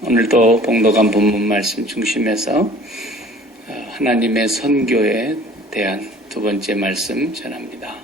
오늘도 봉독한 본문 말씀 중심에서 하나님의 선교에 대한 두 번째 말씀 전합니다.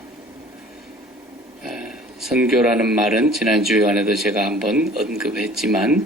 선교라는 말은 지난주 요한에도 제가 한번 언급했지만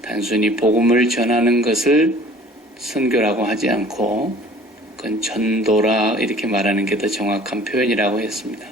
단순히 복음을 전하는 것을 선교라고 하지 않고 그건 전도라 이렇게 말하는 게 더 정확한 표현이라고 했습니다.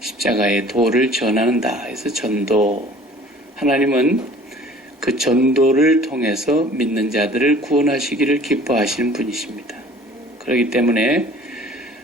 십자가의 도를 전하는다 해서 전도. 하나님은 그 전도를 통해서 믿는 자들을 구원하시기를 기뻐하시는 분이십니다. 그렇기 때문에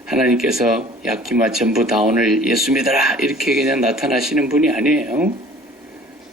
하나님께서 야키마 전부 다 오늘 예수 믿어라 이렇게 그냥 나타나시는 분이 아니에요.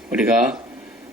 우리가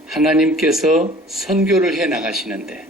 하나님께서 선교를 해 나가시는데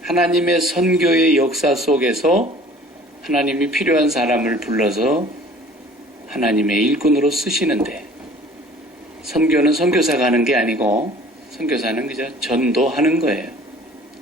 하나님의 선교의 역사 속에서 하나님이 필요한 사람을 불러서 하나님의 일꾼으로 쓰시는데 선교는 선교사가 하는 게 아니고 선교사는 그저 전도하는 거예요.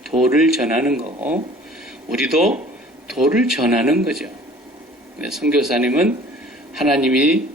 도를 전하는 거고 우리도 도를 전하는 거죠. 선교사님은 하나님이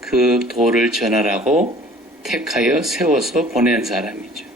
그 도를 전하라고 택하여 세워서 보낸 사람이죠.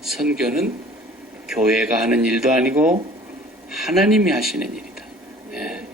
선교는 교회가 하는 일도 아니고 하나님이 하시는 일이다.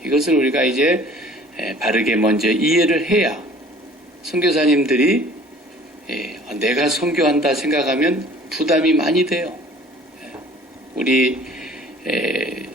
이것을 우리가 이제 바르게 먼저 이해를 해야 선교사님들이 내가 선교한다 생각하면 부담이 많이 돼요. 우리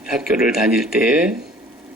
학교를 다닐 때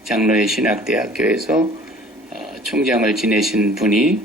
장로의 신학대학교에서 총장을 지내신 분이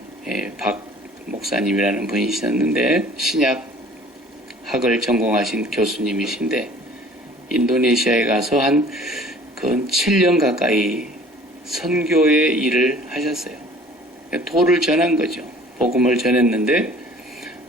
박 목사님이라는 분이셨는데 신약학을 전공하신 교수님이신데 인도네시아에 가서 한 7년 가까이 선교의 일을 하셨어요. 도를 전한 거죠. 복음을 전했는데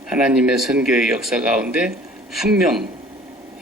하나님의 선교의 역사 가운데 한 명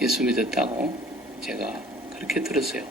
예수 믿었다고 제가 그렇게 들었어요.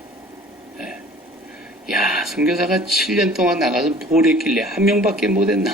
야, 선교사가 7년 동안 나가서 뭘 했길래 한 명밖에 못했나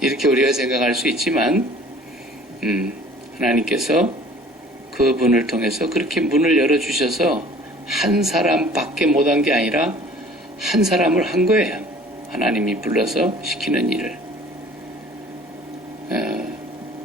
이렇게 우리가 생각할 수 있지만 하나님께서 그분을 통해서 그렇게 문을 열어주셔서 한 사람밖에 못한 게 아니라 한 사람을 한 거예요. 하나님이 불러서 시키는 일을.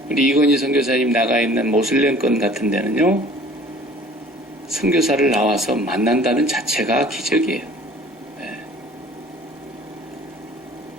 우리 이건희 선교사님 나가 있는 모슬렘권 같은 데는요, 선교사를 나와서 만난다는 자체가 기적이에요.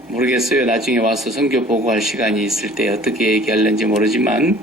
모르겠어요. 나중에 와서 선교 보고할 시간이 있을 때 어떻게 얘기할는지 모르지만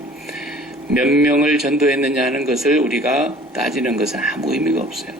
몇 명을 전도했느냐 하는 것을 우리가 따지는 것은 아무 의미가 없어요.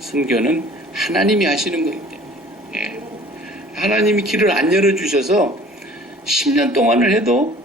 선교는 하나님이 하시는 거기 때문에 하나님이 길을 안 열어주셔서 10년 동안을 해도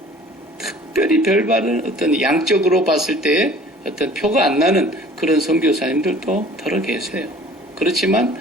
특별히 별다른 어떤 양적으로 봤을 때 어떤 표가 안 나는 그런 선교사님들도 더러 계세요. 그렇지만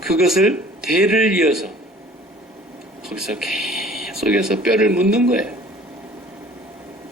그것을 대를 이어서 거기서 계속해서 뼈를 묻는 거예요.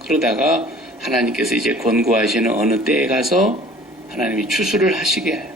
그러다가 하나님께서 이제 권고하시는 어느 때에 가서 하나님이 추수를 하시게 해요.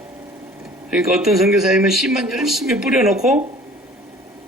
그러니까 어떤 선교사님은 씨만 열심히 뿌려놓고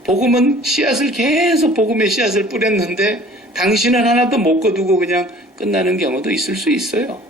복음은 씨앗을 계속 복음의 씨앗을 뿌렸는데 당신은 하나도 못 거두고 그냥 끝나는 경우도 있을 수 있어요.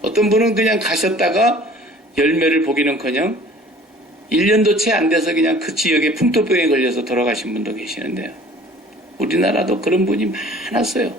어떤 분은 그냥 가셨다가 열매를 보기는커녕 1년도 채 안 돼서 그냥 그 지역에 풍토병에 걸려서 돌아가신 분도 계시는데요. 우리나라도 그런 분이 많았어요.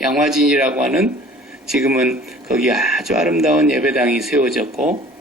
양화진이라고 하는 지금은 거기 아주 아름다운 예배당이 세워졌고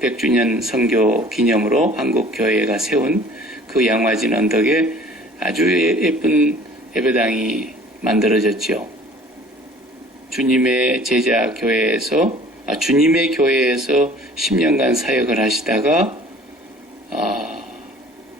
100주년 선교 기념으로 한국교회가 세운 그 양화진 언덕에 아주 예쁜 예배당이 만들어졌죠. 주님의 제자 교회에서 주님의 교회에서 10년간 사역을 하시다가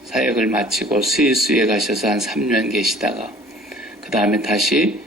사역을 마치고 스위스에 가셔서 한 3년 계시다가 그 다음에 다시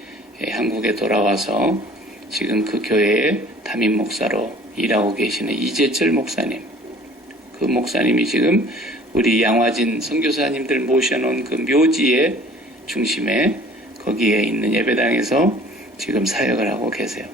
한국에 돌아와서 지금 그 교회의 담임 목사로 일하고 계시는 이재철 목사님. 그 목사님이 지금 우리 양화진 선교사님들 모셔놓은 그 묘지의 중심에 거기에 있는 예배당에서 지금 사역을 하고 계세요.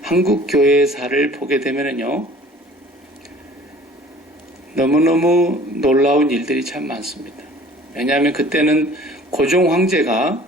한국 교회사를 보게 되면요, 너무너무 놀라운 일들이 참 많습니다. 왜냐하면 그때는 고종 황제가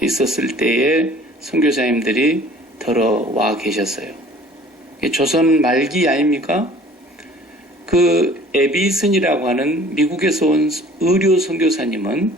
있었을 때에 선교사님들이 들어와 계셨어요. 조선 말기 아닙니까? 그 에비슨이라고 하는 미국에서 온 의료 선교사님은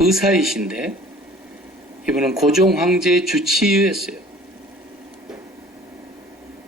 의사이신데 이분은 고종 황제의 주치의였어요.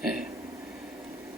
예.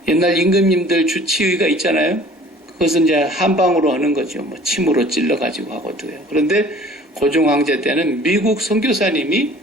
옛날 임금님들 주치의가 있잖아요. 그것은 이제 한방으로 하는 거죠. 뭐 침으로 찔러가지고 하거든요. 그런데 고종 황제 때는 미국 선교사님이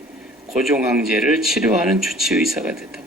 고종 황제를 치료하는 주치의사가 됐다.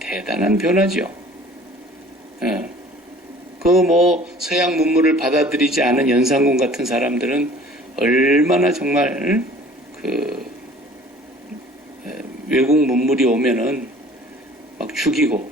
대단한 변화죠. 예. 그 뭐 서양 문물을 받아들이지 않은 연산군 같은 사람들은 얼마나 정말 외국 문물이 오면은 막 죽이고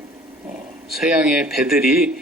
서양의 배들이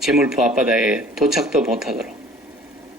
제물포 앞바다에 도착도 못하도록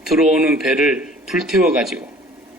들어오는 배를 불태워가지고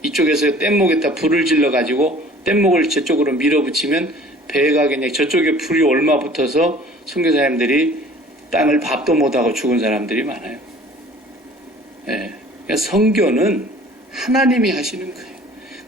이쪽에서 뗏목에다 불을 질러가지고 뗏목을 저쪽으로 밀어붙이면 배가 그냥 저쪽에 불이 얼마 붙어서 선교사님들이 땅을 밥도 못하고 죽은 사람들이 많아요. 예. 그러니까 선교는 하나님이 하시는 거예요.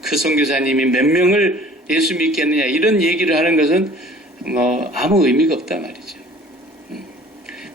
그 선교사님이 몇 명을 예수 믿겠느냐 이런 얘기를 하는 것은 뭐 아무 의미가 없단 말이죠.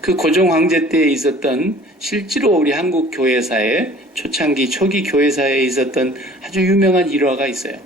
그 고종 황제 때에 있었던 실제로 우리 한국 교회사에 초창기 초기 교회사에 있었던 아주 유명한 일화가 있어요.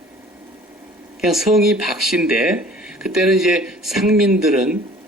그냥 성이 박씨인데 그때는 이제 상민들은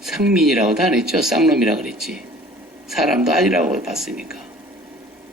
상민이라고도 안 했죠. 쌍놈이라고 그랬지. 사람도 아니라고 봤으니까.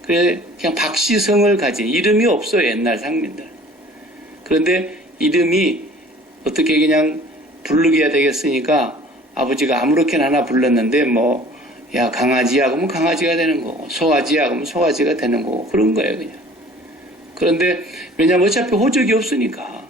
그래 그냥 박씨성을 가진 이름이 없어요. 옛날 상민들. 그런데 이름이 어떻게 그냥 부르기야 되겠으니까 아버지가 아무렇게나 하나 불렀는데 뭐 야 강아지야 그러면 강아지가 되는 거고 소아지야 그러면 소아지가 되는 거고 그런 거예요 그냥. 그런데 왜냐면 어차피 호적이 없으니까.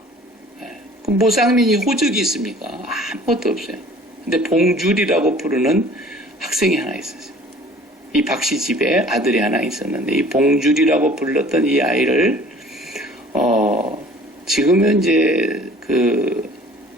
그럼 뭐 쌍민이 호적이 있습니까? 아무것도 없어요. 근데 봉줄이라고 부르는 학생이 하나 있었어요. 이 박씨 집에 아들이 하나 있었는데 이 봉줄이라고 불렀던 이 아이를 지금은 이제 그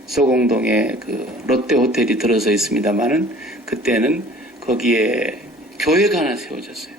소공동에 그 롯데 호텔이 들어서 있습니다만은 그때는 거기에 교회가 하나 세워졌어요.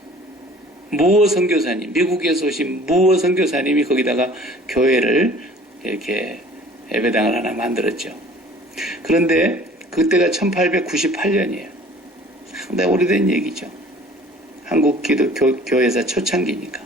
무어 선교사님, 미국에서 오신 무어 선교사님이 거기다가 교회를 이렇게 예배당을 하나 만들었죠. 그런데 그때가 1898년이에요. 상당히 오래된 얘기죠. 한국 기독교 교회사 초창기니까.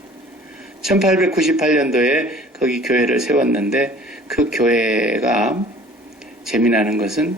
1898년도에 거기 교회를 세웠는데 그 교회가 재미나는 것은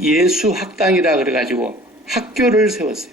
예수 학당이라 그래가지고 학교를 세웠어요.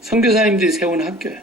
선교사님들이 세운 학교예요.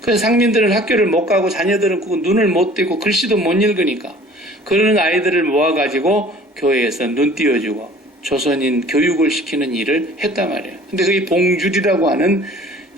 그래서 상민들은 학교를 못 가고 자녀들은 그 눈을 못 띄고 글씨도 못 읽으니까 그러는 아이들을 모아가지고 교회에서 눈 띄워주고 조선인 교육을 시키는 일을 했단 말이에요. 근데 그게 봉줄이라고 하는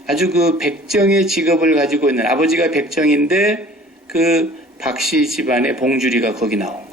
아주 그 백정의 직업을 가지고 있는 아버지가 백정인데 그 박씨 집안의 봉줄이가 거기 나온 거예요.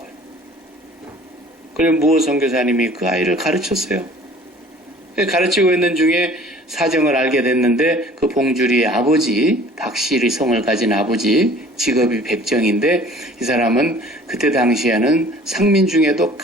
그래서 무어 선교사님이 그 아이를 가르쳤어요. 가르치고 있는 중에 사정을 알게 됐는데 그 봉줄이의 아버지 박씨의 성을 가진 아버지 직업이 백정인데 이 사람은 그때 당시에는 상민 중에도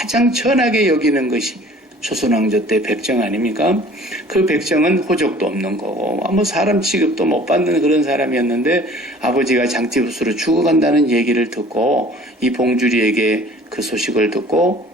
가장 천하게 여기는 것이 조선왕조 때 백정 아닙니까? 그 백정은 호적도 없는 거고 뭐 사람 취급도 못 받는 그런 사람이었는데 아버지가 장티부스로 죽어간다는 얘기를 듣고 이 봉줄이에게 그 소식을 듣고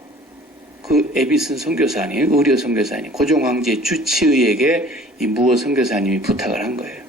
그 에비슨 선교사님, 의료 선교사님, 고종 황제 주치의에게 이 무어 선교사님이 부탁을 한 거예요.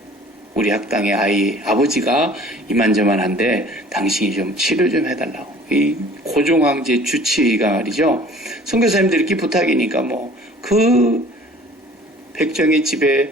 우리 학당의 아버지가 이만저만한데 당신이 좀 치료 좀 해달라고. 이 고종 황제 주치의가 말이죠. 선교사님들이 이렇게 부탁이니까 뭐 그 백정의 집에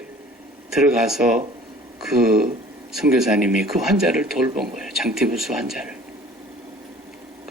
들어가서 그 선교사님이 그 환자를 돌본 거예요. 장티부스 환자를.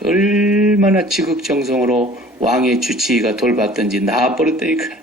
얼마나 지극정성으로 왕의 주치의가 돌봤던지 나아버렸다니까.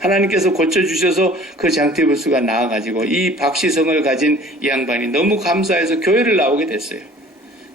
하나님께서 고쳐주셔서 그 장티부스가 나아가지고 이 박씨성을 가진 이 양반이 너무 감사해서 교회를 나오게 됐어요.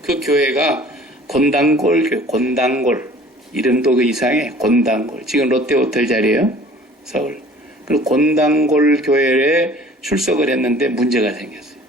그 교회가 곤당골 교회, 곤당골. 이름도 그 이상해. 곤당골. 지금 롯데호텔 자리에요. 서울. 그 곤당골 교회에 출석을 했는데 문제가 생겼어요.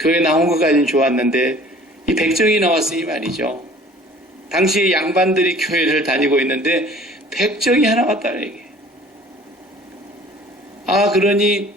교회 나온 것까지는 좋았는데 이 백정이 나왔으니 말이죠. 당시에 양반들이 교회를 다니고 있는데 백정이 하나 왔다는 얘기예요. 그러니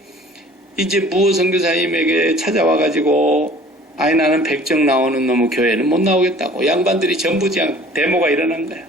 이제 무어 선교사님에게 찾아와가지고 나는 백정 나오는 놈의 교회는 못 나오겠다고 양반들이 전부 데모가 일어난 거예요.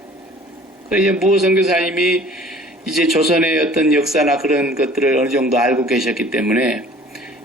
그래서 이제 무어 선교사님이 이제 조선의 어떤 역사나 그런 것들을 어느 정도 알고 계셨기 때문에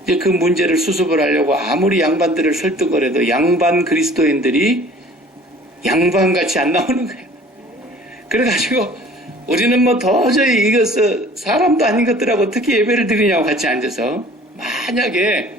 이제 그 문제를 수습을 하려고 아무리 양반들을 설득을 해도 양반 그리스도인들이 양반같이 안 나오는 거예요. 그래가지고 우리는 뭐 도저히 이것을 사람도 아닌 것들하고 어떻게 예배를 드리냐고 같이 앉아서 만약에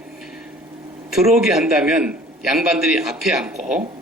들어오게 한다면 양반들이 앞에 앉고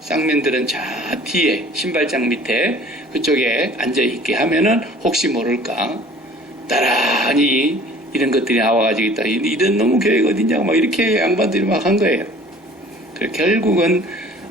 쌍맨들은 저 뒤에 신발장 밑에 그쪽에 앉아있게 하면은 혹시 모를까 나란히 이런 것들이 나와가지고 있다. 이런 너무 교회가 어딨냐고 막 이렇게 양반들이 막 한 거예요. 그래 결국은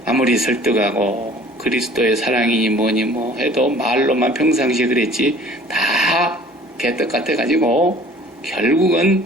아무리 설득하고 그리스도의 사랑이니 뭐니 뭐 해도 말로만 평상시에 그랬지 다 개떡 같아가지고 결국은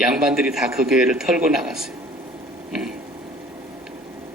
양반들이 다 그 교회를 털고 나갔어요.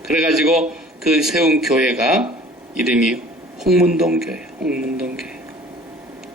그래가지고 그 세운 교회가 이름이 홍문동 교회, 홍문동 교회.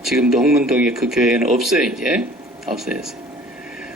지금도 홍문동에 그 교회는 없어요, 이제. 없어졌어요.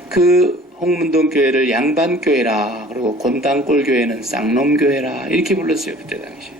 그 홍문동 교회를 양반교회라, 그리고 곤단골 교회는 쌍놈교회라, 이렇게 불렀어요, 그때 당시에.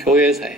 교회사에.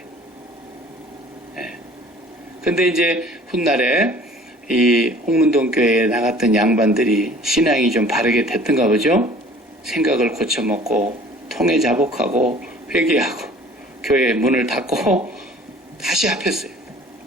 예. 근데 이제 훗날에 이 홍문동 교회에 나갔던 양반들이 신앙이 좀 바르게 됐던가 보죠? 생각을 고쳐먹고, 통해 자복하고, 회개하고, 교회 문을 닫고, 다시 합했어요.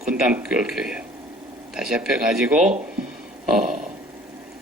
곤단골 교회요. 다시 합해가지고,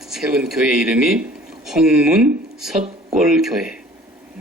세운 교회 이름이 홍문석골교회.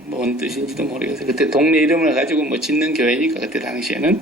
뭔 뜻인지도 모르겠어요. 그때 동네 이름을 가지고 뭐 짓는 교회니까, 그때 당시에는.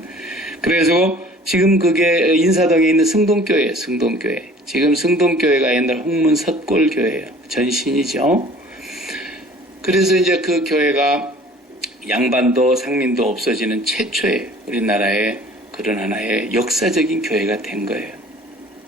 그래서 지금 그게 인사동에 있는 승동교회예요, 승동교회. 지금 승동교회가 옛날 홍문석골교회예요. 전신이죠. 그래서 이제 그 교회가 양반도 상민도 없어지는 최초의 우리나라의 그런 하나의 역사적인 교회가 된 거예요.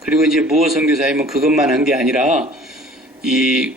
그리고 이제 무호 선교사님은 그것만 한 게 아니라 이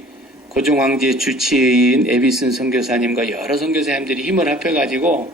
고종황제 주치의인 에비슨 선교사님과 여러 선교사님들이 힘을 합해가지고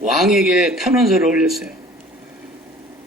왕에게 탄원서를 올렸어요.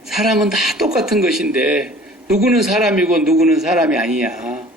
사람은 다 똑같은 것인데 누구는 사람이고 누구는 사람이 아니냐.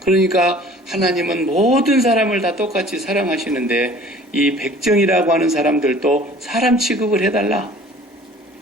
그러니까 하나님은 모든 사람을 다 똑같이 사랑하시는데 이 백정이라고 하는 사람들도 사람 취급을 해달라.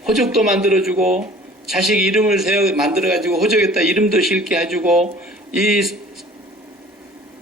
호적도 만들어주고 자식 이름을 만들어가지고 호적에다 이름도 실게 해주고 이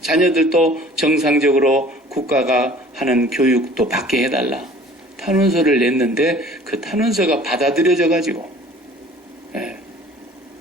자녀들도 정상적으로 국가가 하는 교육도 받게 해달라. 탄원서를 냈는데 그 탄원서가 받아들여져가지고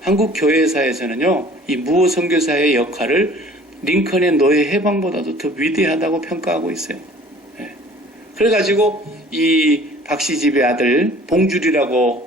한국 교회사에서는요 이 무호 선교사의 역할을 링컨의 노예 해방보다도 더 위대하다고 평가하고 있어요. 그래가지고 이 박씨 집의 아들 봉줄이라고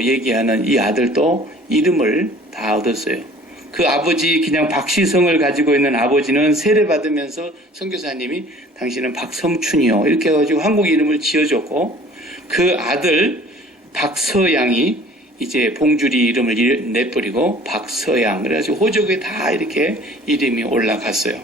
얘기하는 이 아들도 이름을 다 얻었어요. 그 아버지 그냥 박씨성을 가지고 있는 아버지는 세례받으면서 선교사님이 당신은 박성춘이요 이렇게 해가지고 한국 이름을 지어줬고 그 아들 박서양이 이제 봉주리 이름을 내버리고 박서양 그래가지고 호적에 다 이렇게 이름이 올라갔어요.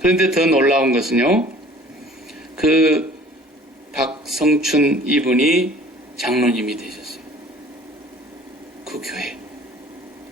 그런데 더 놀라운 것은요 그 박성춘 이분이 장로님이 되셨어요. 그 교회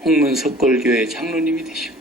홍문석골교회 장로님이 되시고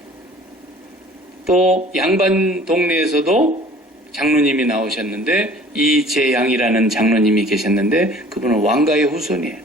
또 양반 동네에서도 장로님이 나오셨는데 이재양이라는 장로님이 계셨는데 그분은 왕가의 후손이에요.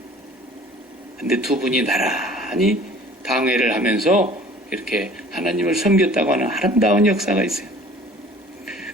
근데 두 분이 나란히 강회를 하면서 이렇게 하나님을 섬겼다고 하는 아름다운 역사가 있어요.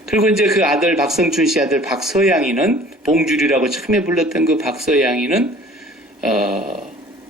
그리고 이제 그 아들 박성춘 씨 아들 박서양이는 봉줄이라고 처음에 불렀던 그 박서양이는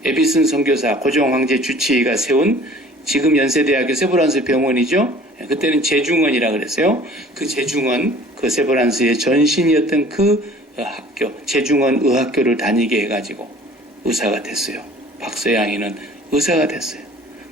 에비슨 선교사 고종황제 주치의가 세운 지금 연세대학교 세브란스 병원이죠. 그때는 제중원이라 그랬어요. 그 제중원 그 세브란스의 전신이었던 그 학교 제중원 의학교를 다니게 해가지고 의사가 됐어요. 박서양이는 의사가 됐어요.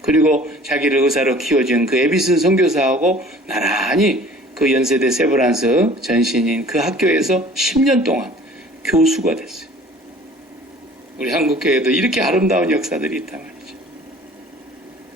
그리고 자기를 의사로 키워준 그 에비슨 선교사하고 나란히 그 연세대 세브란스 전신인 그 학교에서 10년 동안 교수가 됐어요. 우리 한국교회도 이렇게 아름다운 역사들이 있단 말이죠.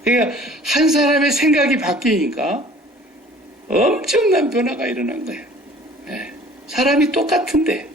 그러니까 한 사람의 생각이 바뀌니까 엄청난 변화가 일어난 거예요. 네. 사람이 똑같은데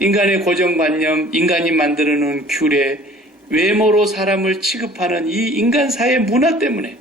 인간의 고정관념, 인간이 만들어 놓은 규례, 외모로 사람을 취급하는 이 인간 사회 문화 때문에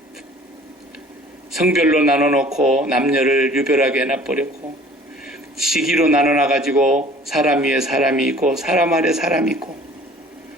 성별로 나눠놓고 남녀를 유별하게 해놔버렸고 시기로 나눠놔가지고 사람 위에 사람이 있고 사람 아래 사람이 있고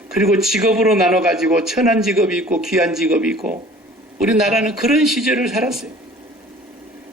그리고 직업으로 나눠가지고 천한 직업이 있고 귀한 직업이 있고 우리나라는 그런 시절을 살았어요.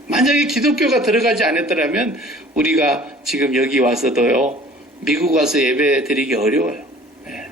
만약에 기독교가 들어가지 않았더라면 우리가 지금 여기 와서도요, 미국 와서 예배 드리기 어려워요. 예.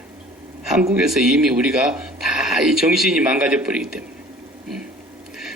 한국에서 이미 우리가 다 이 정신이 망가져 버리기 때문에.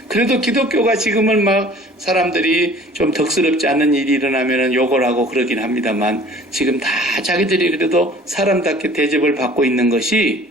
그래도 기독교가 지금은 막 사람들이 좀 덕스럽지 않은 일이 일어나면 욕을 하고 그러긴 합니다만, 지금 다 자기들이 그래도 사람답게 대접을 받고 있는 것이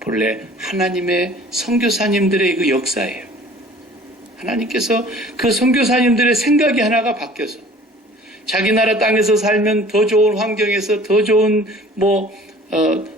본래 하나님의 선교사님들의 그 역사예요. 하나님께서 그 선교사님들의 생각이 하나가 바뀌어서 자기 나라 땅에서 살면 더 좋은 환경에서 더 좋은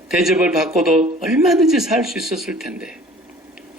대접을 받고도 얼마든지 살 수 있었을 텐데,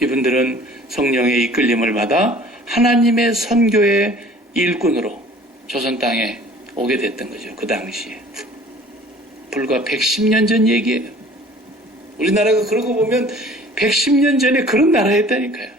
이분들은 성령의 이끌림을 받아 하나님의 선교의 일꾼으로 조선 땅에 오게 됐던 거죠. 그 당시에. 불과 110년 전 얘기예요. 우리나라가 그러고 보면 110년 전에 그런 나라였다니까요.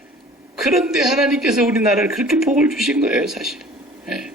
그런데 하나님께서 우리나라를 그렇게 복을 주신 거예요, 사실. 예.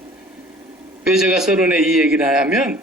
왜 제가 서론에 이 얘기를 하냐면,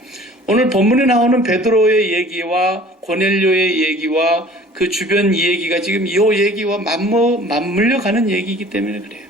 오늘 본문에 나오는 베드로의 얘기와 고넬료의 얘기와 그 주변 얘기가 지금 이 얘기와 맞물려 가는 얘기이기 때문에 그래요.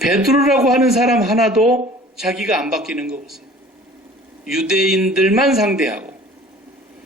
베드로라고 하는 사람 하나도 자기가 안 바뀌는 거 보세요. 유대인들만 상대하고.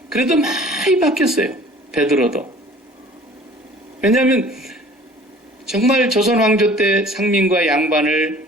그래도 많이 바뀌었어요, 베드로도. 왜냐하면 정말 조선 왕조 때 상민과 양반을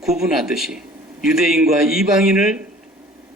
구분하듯이 유대인과 이방인을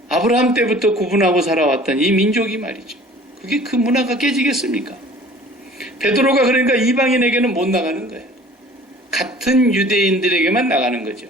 아브라함 때부터 구분하고 살아왔던 이 민족이 말이죠. 그게 그 문화가 깨지겠습니까? 베드로가 그러니까 이방인에게는 못 나가는 거예요. 같은 유대인들에게만 나가는 거죠.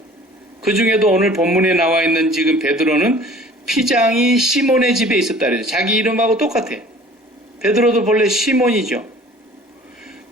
그 중에도 오늘 본문에 나와 있는 지금 베드로는 피장이 시몬의 집에 있었다 그래요. 자기 이름하고 똑같아. 베드로도 본래 시몬이죠.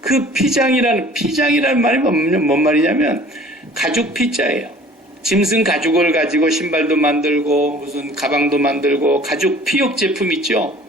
그 피장이라는 말이 뭔 말이냐면 가죽 피자예요. 짐승 가죽을 가지고 신발도 만들고 무슨 가방도 만들고 가죽 피역 제품 있죠.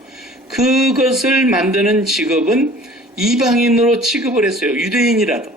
그것을 만드는 직업은 이방인으로 취급을 했어요. 유대인이라도.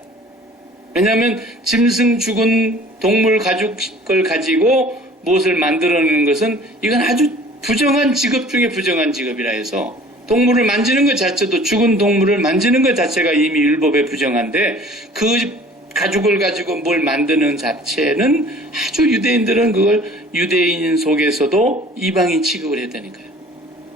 왜냐하면 짐승 죽은 동물 가죽을 가지고 무엇을 만들어내는 것은 이건 아주 부정한 직업 중에 부정한 직업이라 해서 동물을 만지는 것 자체도, 죽은 동물을 만지는 것 자체가 이미 율법에 부정한데, 그 가죽을 가지고 뭘 만드는 자체는 아주 유대인들은 그걸 유대인 속에서도 이방인 취급을 했다니까요.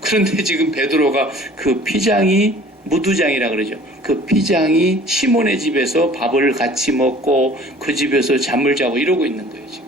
그런데 지금 베드로가 그 피장이, 무두장이라 그러죠. 그 피장이 시몬의 집에서 밥을 같이 먹고 그 집에서 잠을 자고 이러고 있는 거예요, 지금.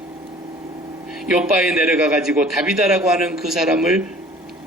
요바에 내려가 가지고 다비다라고 하는 그 사람을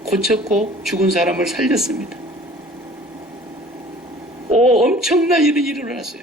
고쳤고 죽은 사람을 살렸습니다. 엄청난 일이 일어났어요.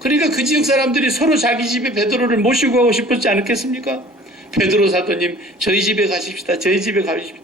그러니까 그 지역 사람들이 서로 자기 집에 베드로를 모시고 가고 싶었지 않겠습니까? 베드로 사도님, 저희 집에 가십시다. 저희 집에 가십시다.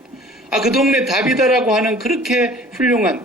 그 동네 다비다라고 하는 그렇게 훌륭한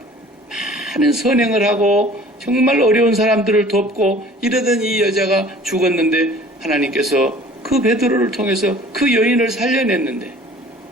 많은 선행을 하고 정말 어려운 사람들을 돕고 이러던 이 여자가 죽었는데, 하나님께서 그 베드로를 통해서 그 여인을 살려냈는데,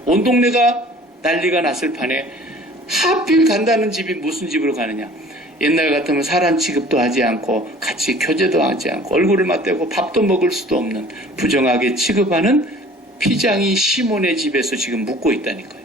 온 동네가 난리가 났을 판에 하필 간다는 집이 무슨 집으로 가느냐. 옛날 같으면 사람 취급도 하지 않고 같이 교제도 하지 않고 얼굴을 맞대고 밥도 먹을 수도 없는 부정하게 취급하는 피장이 시몬의 집에서 지금 묵고 있다니까요.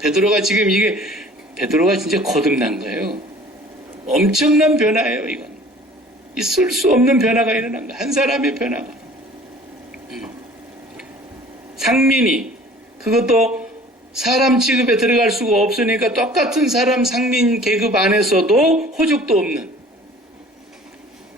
베드로가 지금 베드로가 진짜 거듭난 거예요. 엄청난 변화예요, 이건. 있을 수 없는 변화가 일어난 거예요. 한 사람의 변화가. 상민이, 그것도 사람 취급에 들어갈 수가 없으니까 똑같은 사람 상민 계급 안에서도 호적도 없는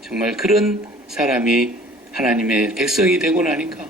정말 그런 사람이 하나님의 백성이 되고 나니까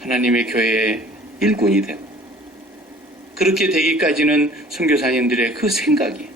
하나님의 교회의 일꾼이 되고, 그렇게 되기까지는 선교사님들의 그 생각이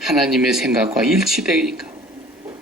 하나님의 생각과 일치되니까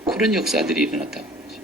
그런 역사들이 일어났다고 하죠.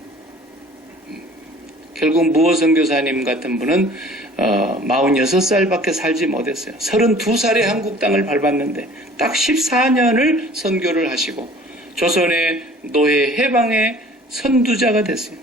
결국 무어 선교사님 같은 분은 46살밖에 살지 못했어요. 32살에 한국 땅을 밟았는데 딱 14년을 선교를 하시고 조선의 노예 해방의 선두자가 됐어요.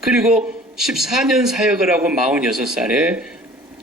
그리고 14년 사역을 하고 46살에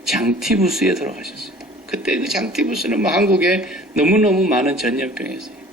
장티부스에 돌아가셨어요. 그때 그 장티부스는 한국에 너무너무 많은 전염병이었어요.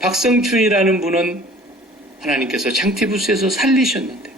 박성춘이라는 분은 하나님께서 장티부스에서 살리셨는데,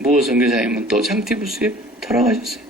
무어 선교사님은 또 장티부스에 돌아가셨어요.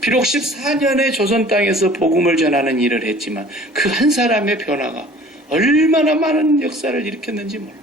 비록 14년의 조선 땅에서 복음을 전하는 일을 했지만 그 한 사람의 변화가 얼마나 많은 역사를 일으켰는지 몰라.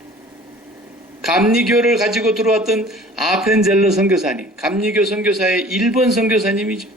감리교를 가지고 들어왔던 아펜젤러 선교사님, 감리교 선교사의 1번 선교사님이죠.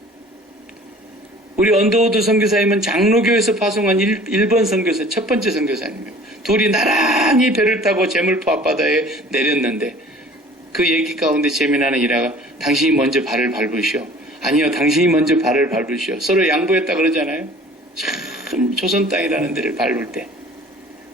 우리 언더우드 선교사님은 장로교에서 파송한 1번 선교사, 첫 번째 선교사님이에요. 둘이 나란히 배를 타고 제물포 앞바다에 내렸는데 그 얘기 가운데 재미나는 일화가 당신이 먼저 발을 밟으시오. 아니요, 당신이 먼저 발을 밟으시오. 서로 양보했다 그러잖아요. 참 조선 땅이라는 데를 밟을 때.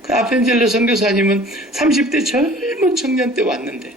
그 아펜젤러 선교사님은 30대 젊은 청년 때 왔는데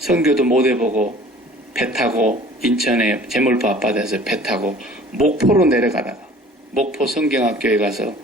선교도 못 해보고 배 타고 인천의 제물포 앞바다에서 배 타고 목포로 내려가다가 목포 성경학교에 가서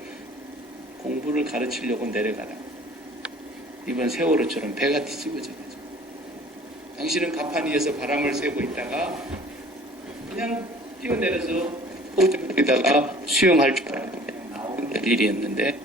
공부를 가르치려고 내려가다가 이번 세월호처럼 배가 뒤집어져가지고 당신은 가판 위에서 바람을 쐬고 있다가 그냥 뛰어내려서 보트에다가 수영할 줄 알고 그냥 나온 일이었는데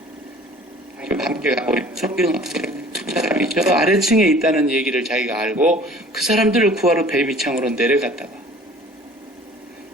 함께 가고 있는 성경학생 두 사람이 저 아래층에 있다는 얘기를 자기가 알고 그 사람들을 구하러 배 밑창으로 내려갔다가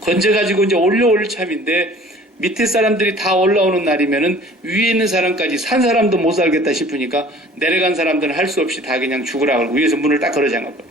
건져가지고 이제 올라올 참인데 밑에 사람들이 다 올라오는 날이면은 위에 있는 사람까지 산 사람도 못 살겠다 싶으니까 내려간 사람들은 할 수 없이 다 그냥 죽으라고 하고 위에서 문을 딱 걸어 잠가버려요.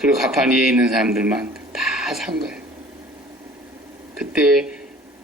그리고 가판 위에 있는 사람들만 다 산 거예요. 그때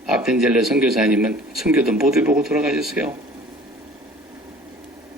아펜젤러 선교사님은 선교도 못 해보고 돌아가셨어요.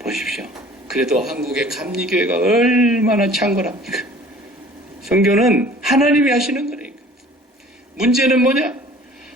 보십시오. 그래도 한국의 감리교회가 얼마나 창궐합니까? 선교는 하나님이 하시는 거니까. 문제는 뭐냐?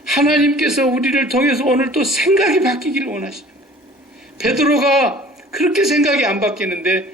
하나님께서 우리를 통해서 오늘 또 생각이 바뀌기를 원하시는 거예요. 베드로가 그렇게 생각이 안 바뀌는데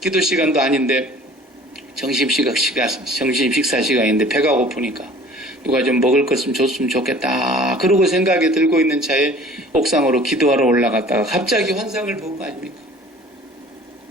기도 시간도 아닌데 점심식사 시간인데 배가 고프니까 누가 좀 먹을 것 좀 줬으면 좋겠다. 그러고 생각이 들고 있는 차에 옥상으로 기도하러 올라갔다가 갑자기 환상을 본 거 아닙니까?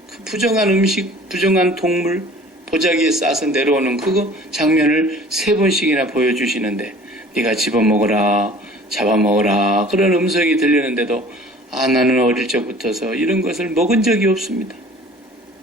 그 부정한 음식, 부정한 동물 보자기에 싸서 내려오는 그거 장면을 3번씩이나 보여주시는데 네가 집어먹어라, 잡아먹어라 그런 음성이 들리는데도 나는 어릴 적부터서 이런 것을 먹은 적이 없습니다.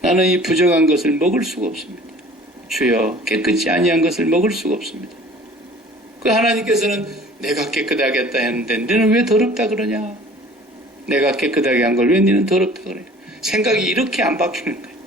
나는 이 부정한 것을 먹을 수가 없습니다. 주여 깨끗이 아니한 것을 먹을 수가 없습니다. 그 하나님께서는 내가 깨끗하게 했다 했는데 너는 왜 더럽다 그러냐? 내가 깨끗하게 한 걸 왜 너는 더럽다 그러냐? 생각이 이렇게 안 바뀌는 거예요.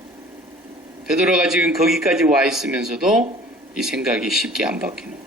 베드로가 지금 거기까지 와 있으면서도 이 생각이 쉽게 안 바뀌는 거예요.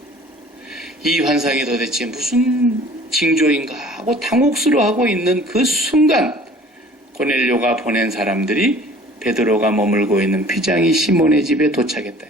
이 환상이 도대체 무슨 징조인가 하고 당혹스러워하고 있는 그 순간 고넬료가 보낸 사람들이 베드로가 머물고 있는 피장이 시몬의 집에 도착했다.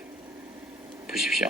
보십시오.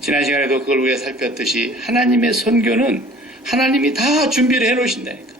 지난 시간에도 그걸 우리가 살폈듯이 하나님의 선교는 하나님이 다 준비를 해놓으신다니까.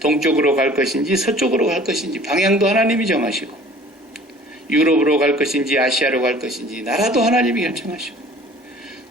동쪽으로 갈 것인지 서쪽으로 갈 것인지 방향도 하나님이 정하시고 유럽으로 갈 것인지 아시아로 갈 것인지 나라도 하나님이 결정하시고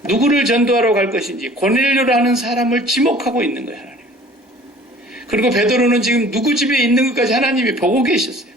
누구를 전도하러 갈 것인지 고넬료라는 사람을 지목하고 있는 거예요. 하나님. 그리고 베드로는 지금 누구 집에 있는 것까지 하나님이 보고 계셨어요.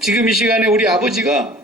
지금 이 시간에 우리 아버지가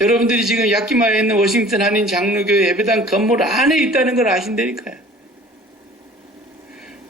여러분들이 지금 야키마에 있는 워싱턴 한인 장로교회 예배당 건물 안에 있다는 걸 아신다니까요.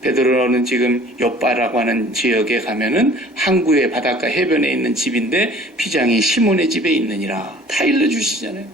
베드로는 지금 요빠라고 하는 지역에 가면은 항구의 바닷가 해변에 있는 집인데 피장이 시몬의 집에 있느니라 다 일러주시잖아요.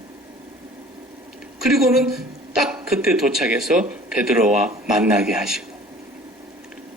그리고는 딱 그때 도착해서 베드로와 만나게 하시고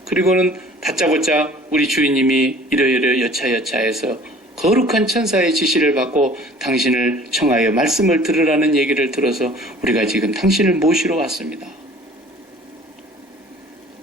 그리고는 다짜고짜 우리 주인님이 이러이러 여차여차해서 거룩한 천사의 지시를 받고 당신을 청하여 말씀을 들으라는 얘기를 들어서 우리가 지금 당신을 모시러 왔습니다.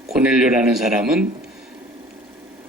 고넬료라는 사람은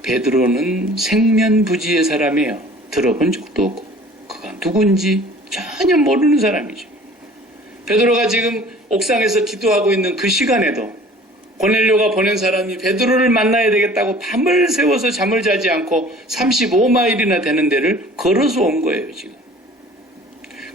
베드로는 생면부지의 사람이에요. 들어본 적도 없고 그가 누군지 전혀 모르는 사람이죠. 베드로가 지금 옥상에서 기도하고 있는 그 시간에도 고넬료가 보낸 사람이 베드로를 만나야 되겠다고 밤을 새워서 잠을 자지 않고 35마일이나 되는 데를 걸어서 온 거예요. 지금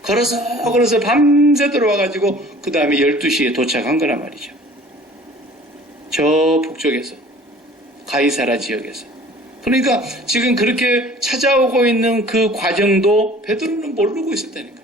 걸어서 밤새 들어와가지고 그 다음에 12시에 도착한 거란 말이죠. 저 북쪽에서 가이사라 지역에서. 그러니까 지금 그렇게 찾아오고 있는 그 과정도 베드로는 모르고 있었다니까요.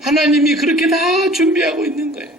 하나님이 그렇게 다 준비하고 있는 거예요.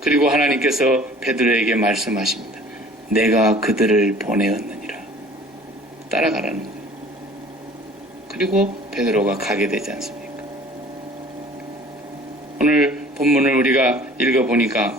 그리고 하나님께서 베드로에게 말씀하십니다. 내가 그들을 보내었느니라. 따라가라는 거예요. 그리고 베드로가 가게 되지 않습니까? 오늘 본문을 우리가 읽어보니까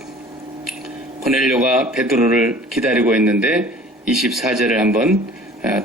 고넬료가 베드로를 기다리고 있는데 24절을 한번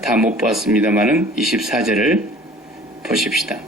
다 못 보았습니다만은 24절을 보십시다.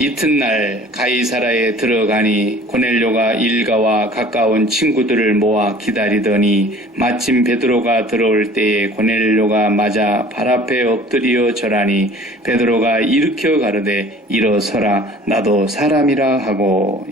이튿날 가이사라에 들어가니 고넬료가 일가와 가까운 친구들을 모아 기다리더니 마침 베드로가 들어올 때에 고넬료가 맞아 발 앞에 엎드려 절하니 베드로가 일으켜 가르되 일어서라 나도 사람이라 하고.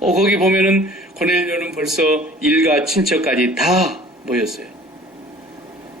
거기 보면은 고넬료는 벌써 일가 친척까지 다 모였어요.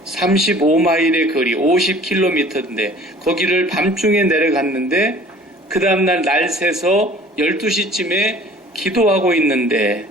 35마일의 거리 50km인데 거기를 밤중에 내려갔는데 그 다음날 날 새서 12시쯤에 기도하고 있는데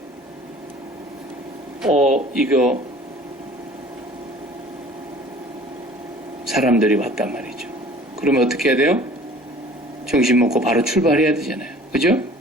이거 사람들이 왔단 말이죠. 그러면 어떻게 해야 돼요? 정신 먹고 바로 출발해야 되잖아요. 그죠?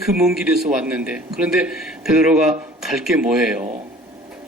그 먼 길에서 왔는데 그런데 베드로가 갈 게 뭐예요?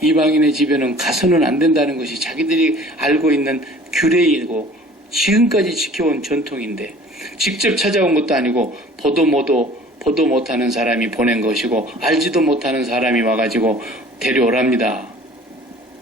이방인의 집에는 가서는 안 된다는 것이 자기들이 알고 있는 규례이고 지금까지 지켜온 전통인데 직접 찾아온 것도 아니고 보도 못하는 사람이 보낸 것이고 알지도 못하는 사람이 와가지고 데려오랍니다.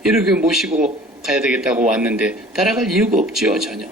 이렇게 모시고 가야 되겠다고 왔는데 따라갈 이유가 없죠, 전혀.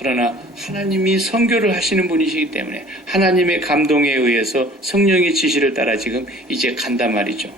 그러나 하나님이 선교를 하시는 분이시기 때문에 하나님의 감동에 의해서 성령의 지시를 따라 지금 이제 간단 말이죠.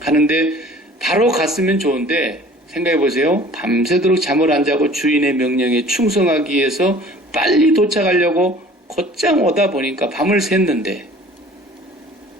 가는데 바로 갔으면 좋은데 생각해 보세요. 밤새도록 잠을 안 자고 주인의 명령에 충성하기 위해서 빨리 도착하려고 곧장 오다 보니까 밤을 샜는데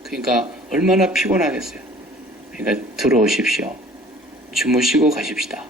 그러니까 얼마나 피곤하겠어요. 그러니까 들어오십시오. 주무시고 가십시다.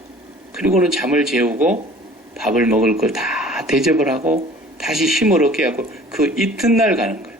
그리고는 잠을 재우고 밥을 먹을 걸 다 대접을 하고 다시 힘을 얻게 하고 그 이튿날 가는 거예요.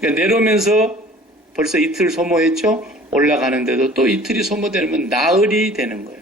그러니까 내려오면서 벌써 이틀 소모했죠. 올라가는데도 또 이틀이 소모되면 나흘이 되는 거예요.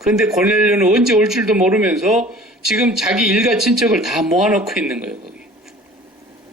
그런데 고넬료는 언제 올 줄도 모르면서 지금 자기 일가 친척을 다 모아놓고 있는 거예요. 거기.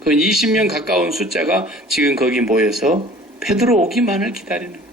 그 20명 가까운 숫자가 지금 거기 모여서 베드로 오기만을 기다리는 거예요.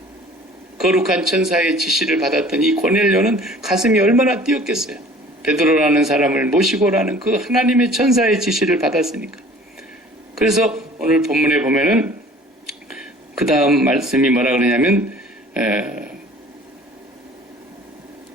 거룩한 천사의 지시를 받았던 이 고넬료는 가슴이 얼마나 뛰었겠어요. 베드로라는 사람을 모시고라는 그 하나님의 천사의 지시를 받았으니까. 그래서 오늘 본문에 보면은 그 다음 말씀이 뭐라 그러냐면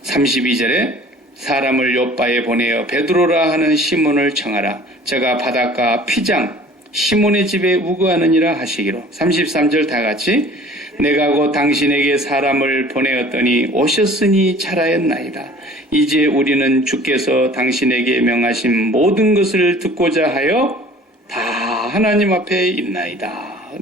32절에 사람을 요바에 보내어 베드로라 하는 시몬을 청하라. 저가 바닷가 피장 시몬의 집에 우거하느니라 하시기로. 33절 다 같이 내가 곧 당신에게 사람을 보내었더니 오셨으니 잘하였나이다. 이제 우리는 주께서 당신에게 명하신 모든 것을 듣고자 하여 다 하나님 앞에 있나이다.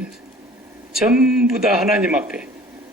전부 다 하나님 앞에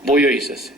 모여 있었어요.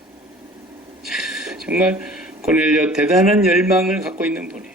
정말 고넬료 대단한 열망을 갖고 있는 분이에요.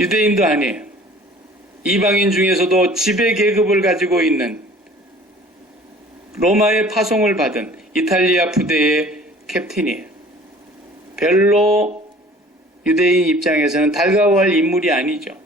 유대인도 아니에요. 이방인 중에서도 지배 계급을 가지고 있는 로마의 파송을 받은 이탈리아 부대의 캡틴이에요. 별로 유대인 입장에서는 달가워할 인물이 아니죠.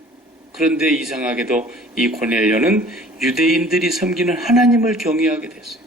그런데 이상하게도 이 고넬료는 유대인들이 섬기는 하나님을 경외하게 됐어요.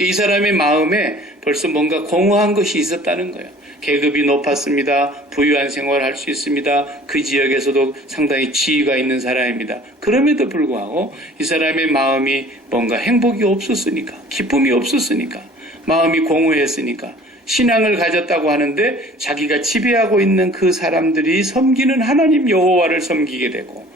이 사람의 마음에 벌써 뭔가 공허한 것이 있었다는 거예요. 계급이 높았습니다. 부유한 생활을 할 수 있습니다. 그 지역에서도 상당히 지위가 있는 사람입니다. 그럼에도 불구하고 이 사람의 마음이 뭔가 행복이 없었으니까, 기쁨이 없었으니까, 마음이 공허했으니까 신앙을 가졌다고 하는데 자기가 지배하고 있는 그 사람들이 섬기는 하나님 여호와를 섬기게 되고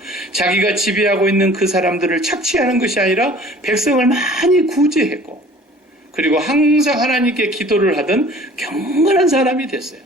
자기가 지배하고 있는 그 사람들을 착취하는 것이 아니라 백성을 많이 구제했고 그리고 항상 하나님께 기도를 하던 경건한 사람이 됐어요.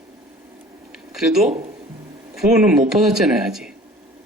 그래도 구원은 못 받았잖아요, 아직.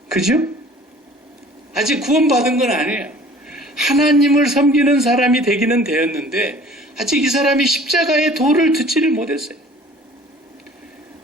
그죠? 아직 구원받은 건 아니에요. 하나님을 섬기는 사람이 되기는 되었는데 아직 이 사람이 십자가의 도를 듣지를 못했어요.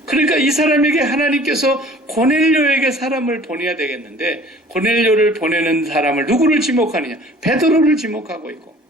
그러니까 이 사람에게 하나님께서 고넬료에게 사람을 보내야 되겠는데 고넬료를 보내는 사람을 누구를 지목하느냐? 베드로를 지목하고 있고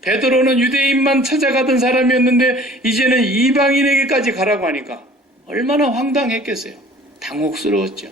베드로는 유대인만 찾아가던 사람이었는데 이제는 이방인에게까지 가라고 하니까 얼마나 황당했겠어요. 당혹스러웠죠.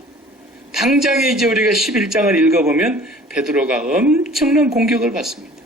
당장에 이제 우리가 11장을 읽어보면 베드로가 엄청난 공격을 받습니다.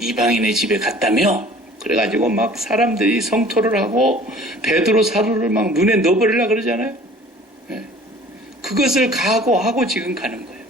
이방인의 집에 갔다며? 그래가지고 막 사람들이 성토를 하고 베드로 사도를 막 눈에 넣어버리려고 그러잖아요. 그것을 각오하고 지금 가는 거예요.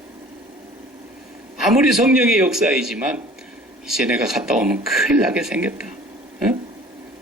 아무리 성령의 역사이지만 이제 내가 갔다 오면 큰일 나게 생겼다.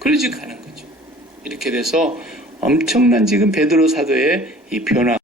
그러지 가는 거죠. 이렇게 돼서 엄청난 지금 베드로 사도의 이 변화가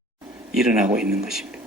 일어나고 있는 것입니다.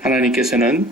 하나님께서는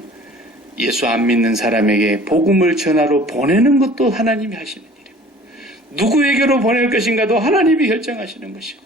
예수 안 믿는 사람에게 복음을 전하러 보내는 것도 하나님이 하시는 일이고, 누구에게로 보낼 것인가도 하나님이 결정하시는 것이고,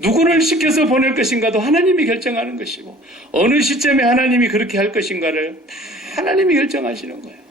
누구를 시켜서 보낼 것인가도 하나님이 결정하는 것이고, 어느 시점에 하나님이 그렇게 할 것인가를 다 하나님이 결정하시는 거예요.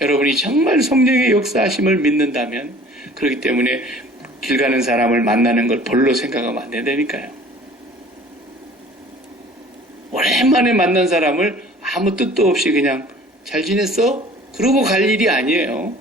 여러분이 정말 성령의 역사하심을 믿는다면, 그렇기 때문에 길 가는 사람을 만나는 걸 별로 생각하면 안 된다니까요. 오랜만에 만난 사람을 아무 뜻도 없이 그냥 잘 지냈어? 그러고 갈 일이 아니에요.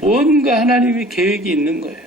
뭔가 하나님의 계획이 있는 거예요.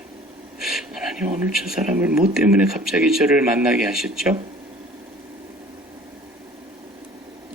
하나님 오늘 저 사람을 뭐 때문에 갑자기 저를 만나게 하셨죠?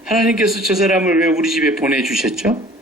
하나님께서 저 사람을 왜 우리 집에 보내주셨죠?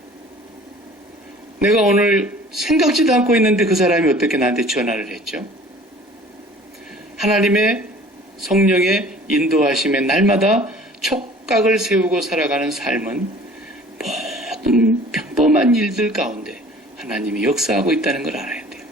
내가 오늘 생각지도 않고 있는데 그 사람이 어떻게 나한테 전화를 했죠? 하나님의 성령의 인도하심에 날마다 촉각을 세우고 살아가는 삶은 모든 평범한 일들 가운데 하나님이 역사하고 있다는 걸 알아야 돼요.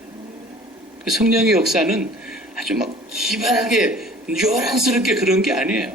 성령의 역사는 아주 막 기발하게 요란스럽게 그런 게 아니에요.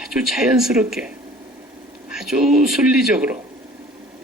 아주 자연스럽게, 아주 순리적으로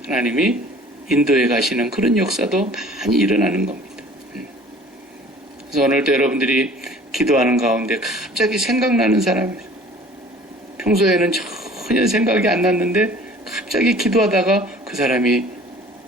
하나님이 인도해 가시는 그런 역사도 많이 일어나는 겁니다. 그래서 오늘도 여러분들이 기도하는 가운데 갑자기 생각나는 사람이, 평소에는 전혀 생각이 안 났는데 갑자기 기도하다가 그 사람이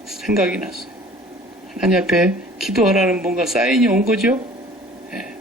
생각이 났어요. 하나님 앞에 기도하라는 뭔가 사인이 온 거죠. 네.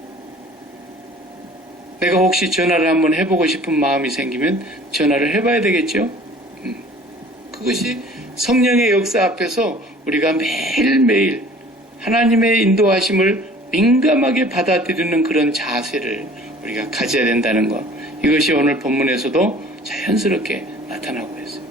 내가 혹시 전화를 한번 해보고 싶은 마음이 생기면 전화를 해봐야 되겠죠. 그것이 성령의 역사 앞에서 우리가 매일매일 하나님의 인도하심을 민감하게 받아들이는 그런 자세를 우리가 가져야 된다는 것, 이것이 오늘 본문에서도 자연스럽게 나타나고 있어요.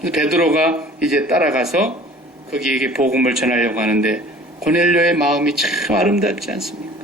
그래서 베드로가 이제 따라가서 거기에게 복음을 전하려고 하는데 고넬료의 마음이 참 아름답지 않습니까?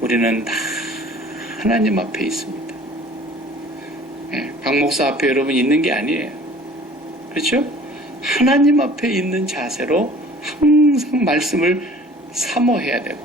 우리는 다 하나님 앞에 있습니다. 박 목사 앞에 여러분 있는 게 아니에요. 그렇죠? 하나님 앞에 있는 자세로 항상 말씀을 사모해야 되고,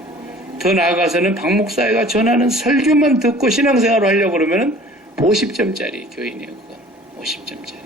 더 나아가서는 박 목사가 전하는 설교만 듣고 신앙생활을 하려고 그러면 50점짜리 교인이에요. 그건 50점짜리.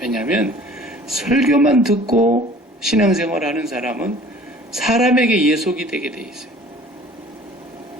왜냐하면 설교만 듣고 신앙생활을 하는 사람은 사람에게 예속이 되게 돼 있어요.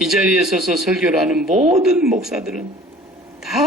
이 자리에 서서 설교를 하는 모든 목사들은 다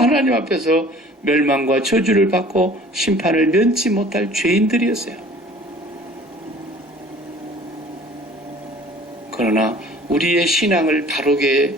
하나님 앞에서 멸망과 저주를 받고 심판을 면치 못할 죄인들이었어요. 그러나 우리의 신앙을 바르게,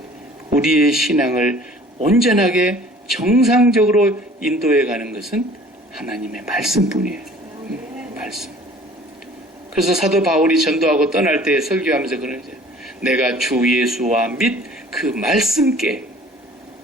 우리의 신앙을 온전하게 정상적으로 인도해 가는 것은 하나님의 말씀뿐이에요. 말씀. 그래서 사도 바울이 전도하고 떠날 때 설교하면서 그러죠. 내가 주 예수와 및 그 말씀께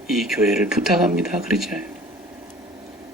이 교회를 부탁합니다. 그러잖아요.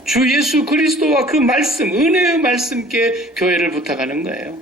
주 예수 그리스도와 그 말씀, 은혜의 말씀께 교회를 부탁하는 거예요.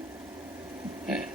네.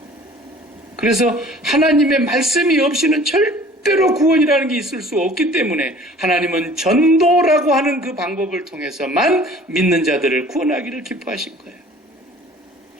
그래서 하나님의 말씀이 없이는 절대로 구원이라는 게 있을 수 없기 때문에 하나님은 전도라고 하는 그 방법을 통해서만 믿는 자들을 구원하기를 기뻐하신 거예요.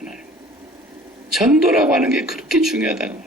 하나님. 전도라고 하는 게 그렇게 중요하다는 거예요.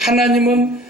하나님은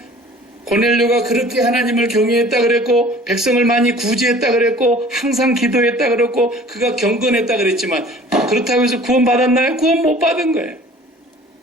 고넬료가 그렇게 하나님을 경외했다 그랬고, 백성을 많이 구제했다 그랬고, 항상 기도했다 그랬고, 그가 경건했다 그랬지만, 그렇다고 해서 구원 받았나요? 구원 못 받은 거예요.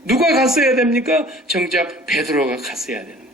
누가 갔어야 됩니까? 정작 베드로가 갔어야 되는 거예요.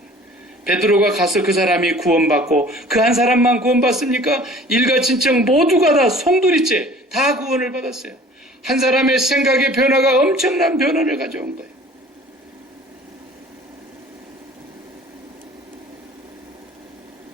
베드로가 가서 그 사람이 구원받고, 그 한 사람만 구원받습니까? 일가 친척 모두가 다 송두리째 다 구원을 받았어요. 한 사람의 생각의 변화가 엄청난 변화를 가져온 거예요.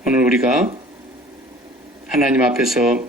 오늘 우리가 하나님 앞에서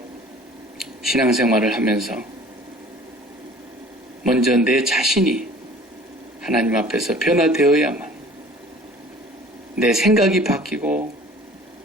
신앙생활을 하면서 먼저 내 자신이 하나님 앞에서 변화되어야만, 내 생각이 바뀌고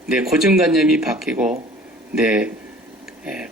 내 고정관념이 바뀌고 내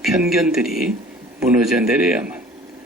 편견들이 무너져 내려야만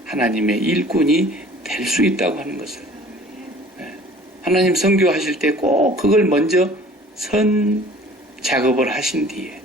하나님의 일꾼이 될 수 있다고 하는 것을, 하나님 선교하실 때 꼭 그걸 먼저 작업을 하신 뒤에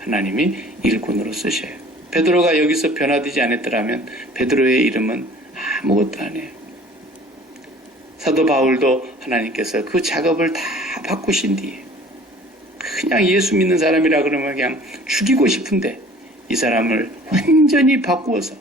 하나님이 일꾼으로 쓰셔요. 베드로가 여기서 변화되지 않았더라면 베드로의 이름은 아무것도 아니에요. 사도 바울도 하나님께서 그 작업을 다 바꾸신 뒤에 그냥 예수 믿는 사람이라 그러면 그냥 죽이고 싶은데 이 사람을 완전히 바꾸어서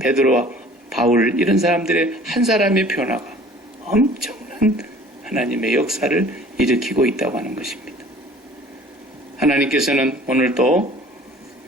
베드로와 바울 이런 사람들의 한 사람의 변화가 엄청난 하나님의 역사를 일으키고 있다고 하는 것입니다. 하나님께서는 오늘도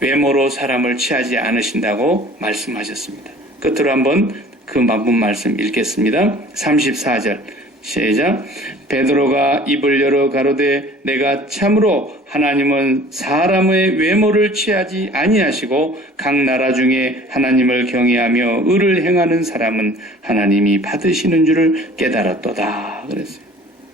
외모로 사람을 취하지 않으신다고 말씀하셨습니다. 끝으로 한번 그 만분 말씀 읽겠습니다. 34절 시작. 베드로가 입을 열어 가로되 내가 참으로 하나님은 사람의 외모를 취하지 아니하시고 각 나라 중에 하나님을 경외하며 의를 행하는 사람은 하나님이 받으시는 줄을 깨달았도다 그랬어요.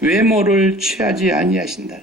외모를 취하지 아니하신다.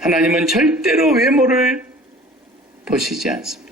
하나님은 절대로 외모를 보시지 않습니다.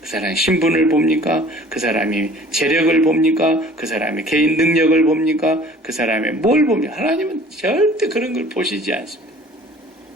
그 사람의 신분을 봅니까? 그 사람이 재력을 봅니까? 그 사람의 개인 능력을 봅니까? 그 사람의 뭘 봅니까? 하나님은 절대 그런 걸 보시지 않습니다.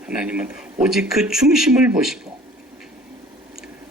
하나님은 오직 그 중심을 보시고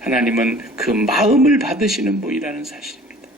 하나님은 그 마음을 받으시는 분이라는 사실입니다.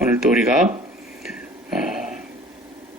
오늘 또 우리가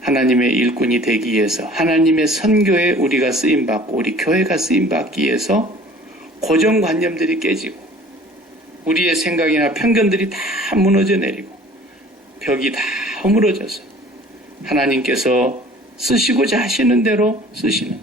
하나님의 일꾼이 되기 위해서 하나님의 선교에 우리가 쓰임받고 우리 교회가 쓰임받기 위해서 고정관념들이 깨지고 우리의 생각이나 편견들이 다 무너져 내리고 벽이 다 허물어져서 하나님께서 쓰시고자 하시는 대로 쓰시는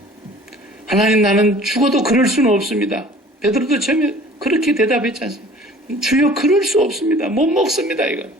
하나님 나는 죽어도 그럴 수는 없습니다. 베드로도 처음에 그렇게 대답했지 않습니까? 주여 그럴 수 없습니다. 못 먹습니다. 이건.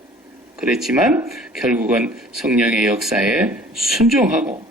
그랬지만 결국은 성령의 역사에 순종하고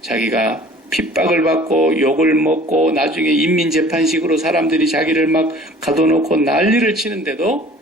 자기가 핍박을 받고 욕을 먹고 나중에 인민재판식으로 사람들이 자기를 막 가둬놓고 난리를 치는데도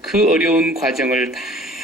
그 어려운 과정을 다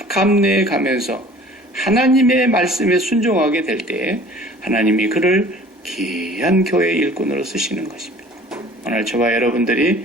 감내해 가면서 하나님의 말씀에 순종하게 될 때 하나님이 그를 귀한 교회의 일꾼으로 쓰시는 것입니다. 오늘 저와 여러분들이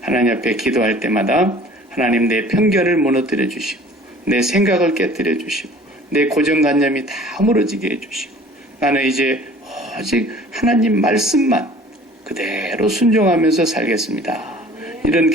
하나님 앞에 기도할 때마다 하나님 내 편견을 무너뜨려 주시고 내 생각을 깨뜨려 주시고 내 고정관념이 다 허물어지게 해주시고 나는 이제 오직 하나님 말씀만 그대로 순종하면서 살겠습니다. 이런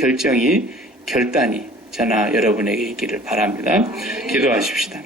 결단이 저나 여러분에게 있기를 바랍니다. 기도하십시다.